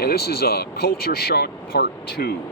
Yeah, this is a Culture Shock Part 2.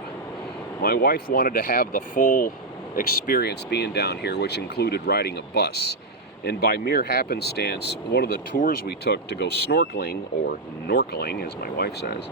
My wife wanted to have the full experience being down here, which included riding a bus. And by mere happenstance, one of the tours we took to go snorkeling, or norkeling as my wife says,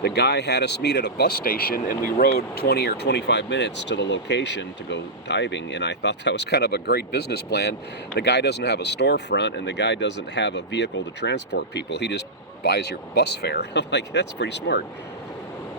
the guy had us meet at a bus station, and we rode 20 or 25 minutes to the location to go diving, and I thought that was kind of a great business plan. The guy doesn't have a storefront, and the guy doesn't have a vehicle to transport people. He just buys your bus fare. I'm like, that's pretty smart.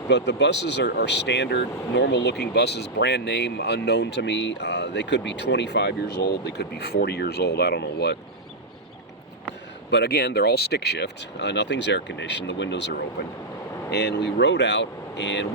But the buses are standard, normal-looking buses, brand name, unknown to me. They could be 25 years old, they could be 40 years old, I don't know what. But again, they're all stick shift. Nothing's air-conditioned, the windows are open. And we rode out, and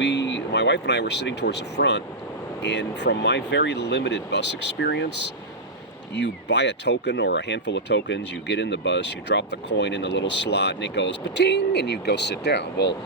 my wife and I were sitting towards the front, and from my very limited bus experience, you buy a token or a handful of tokens, you get in the bus, you drop the coin in the little slot, and it goes pa-ting, and you go sit down. Well,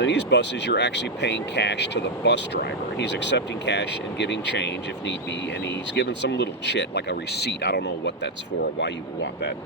in these buses, you're actually paying cash to the bus driver, and he's accepting cash and giving change if need be, and he's giving some little chit, like a receipt. I don't know what that's for or why you would want that.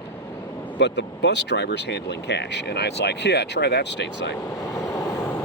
But the bus driver's handling cash, and I was like, yeah, try that stateside.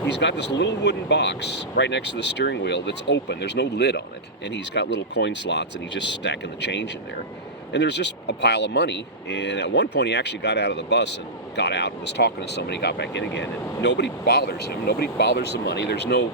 He's got this little wooden box right next to the steering wheel that's open. There's no lid on it. And he's got little coin slots, and he's just stacking the change in there. And there's just a pile of money. And at one point, he actually got out of the bus and got out and was talking to somebody, got back in again. And nobody bothers him. Nobody bothers the money. There's no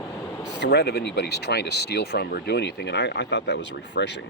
threat of anybody's trying to steal from him or do anything. And I thought that was refreshing.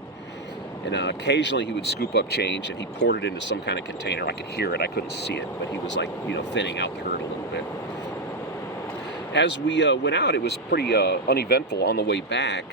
And occasionally, he would scoop up change, and he poured it into some kind of container. I could hear it. I couldn't see it. But he was like, thinning out the herd a little bit. As we went out, it was pretty uneventful on the way back.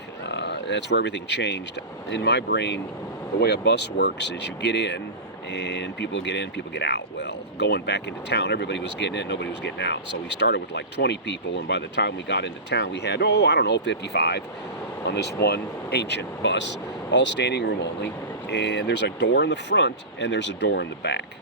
That's where everything changed. In my brain, the way a bus works is you get in, and people get in, people get out. Well, going back into town, everybody was getting in, nobody was getting out. So we started with like 20 people, and by the time we got into town, we had, 55 on this one ancient bus, all standing room only. And there's a door in the front, and there's a door in the back.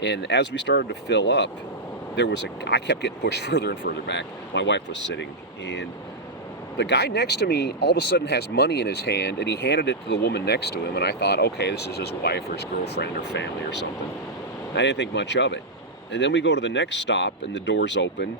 And as we started to fill up, I kept getting pushed further and further back. My wife was sitting, and the guy next to me all of a sudden has money in his hand, and he handed it to the woman next to him, and I thought, okay, this is his wife or his girlfriend or family or something. I didn't think much of it. And then we go to the next stop, and the door's open,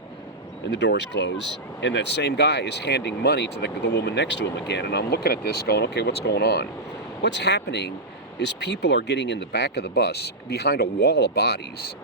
and the door's closed, and that same guy is handing money to the woman next to him again, and I'm looking at this going, okay, what's going on? What's happening is people are getting in the back of the bus behind a wall of bodies.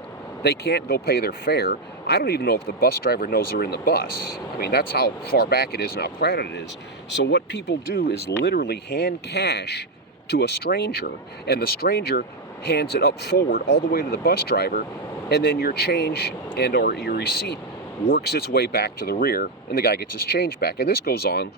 They can't go pay their fare. I don't even know if the bus driver knows they're in the bus. I mean, that's how far back it is and how crowded it is. So what people do is literally hand cash to a stranger, and the stranger hands it up forward all the way to the bus driver, and then your change and or your receipt works its way back to the rear, and the guy gets his change back. And this goes on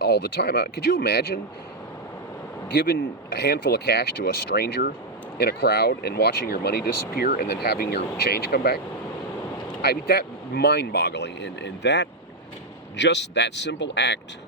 all the time. Could you imagine giving a handful of cash to a stranger in a crowd and watching your money disappear and then having your change come back? I mean, that mind-boggling, and that simple act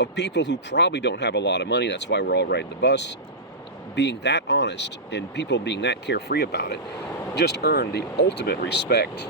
of people who probably don't have a lot of money, that's why we're all riding the bus, being that honest and people being that carefree about it, just earned the ultimate respect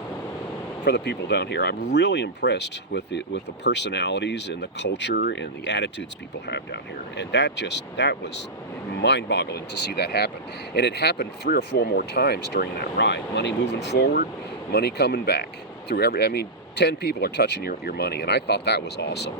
for the people down here. I'm really impressed with the personalities and the culture and the attitudes people have down here. And that was mind-boggling to see that happen. And it happened 3 or 4 more times during that ride. Money moving forward, money coming back. 10 people are touching your money, and I thought that was awesome.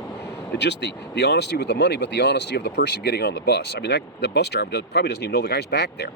Just the honesty with the money, but the honesty of the person getting on the bus. I mean, the bus driver probably doesn't even know the guy's back there.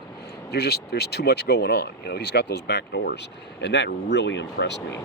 There's too much going on. He's got those back doors, and that really impressed me.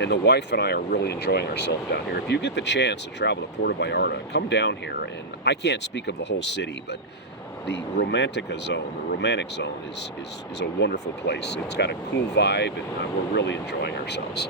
And the wife and I are really enjoying ourselves down here. If you get the chance to travel to Puerto Vallarta, come down here. And I can't speak of the whole city, but the romantic zone is a wonderful place. It's got a cool vibe, and we're really enjoying ourselves.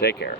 Take care.